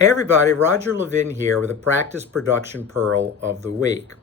Hey everybody, Roger Levin here with a Practice Production Pearl of the Week.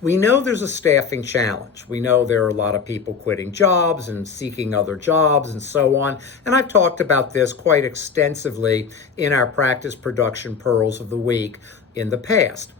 We know there's a staffing challenge. We know there are a lot of people quitting jobs and seeking other jobs and so on. And I've talked about this quite extensively in our Practice Production Pearls of the Week in the past.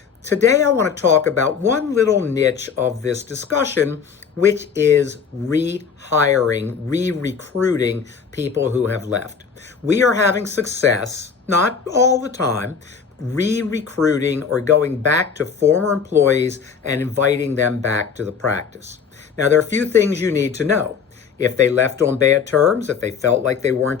Today I want to talk about one little niche of this discussion, which is rehiring, re-recruiting people who have left. We are having success, not all the time, re-recruiting or going back to former employees and inviting them back to the practice. Now, there are a few things you need to know. If they left on bad terms, if they felt like they weren't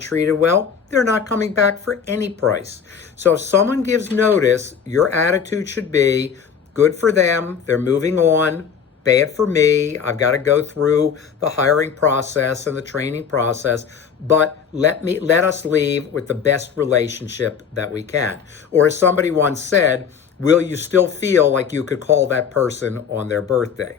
treated well, they're not coming back for any price. So if someone gives notice, your attitude should be good for them, they're moving on, bad for me, I've got to go through the hiring process and the training process, but let us leave with the best relationship that we can. Or as somebody once said, will you still feel like you could call that person on their birthday?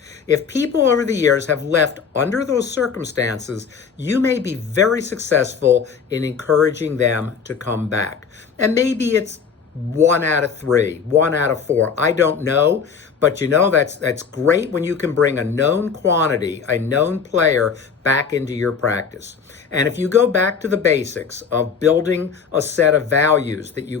If people over the years have left under those circumstances, you may be very successful in encouraging them to come back. And maybe it's 1 out of 3, 1 out of 4. I don't know, but that's great when you can bring a known quantity, a known player back into your practice. And if you go back to the basics of building a set of values that you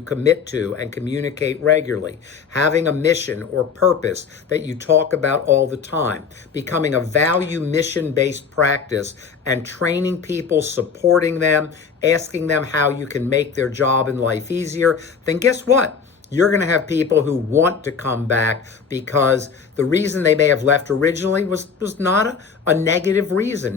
commit to and communicate regularly, having a mission or purpose that you talk about all the time, becoming a value mission-based practice and training people, supporting them, asking them how you can make their job in life easier, then guess what? You're going to have people who want to come back because the reason they may have left originally was not a negative reason.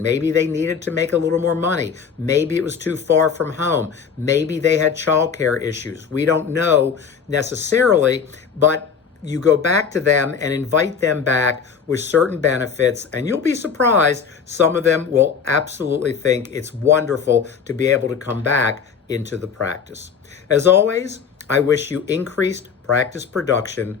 Maybe they needed to make a little more money. Maybe it was too far from home. Maybe they had childcare issues. We don't know necessarily, but you go back to them and invite them back with certain benefits, and you'll be surprised. Some of them will absolutely think it's wonderful to be able to come back into the practice. As always, I wish you increased practice production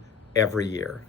every year.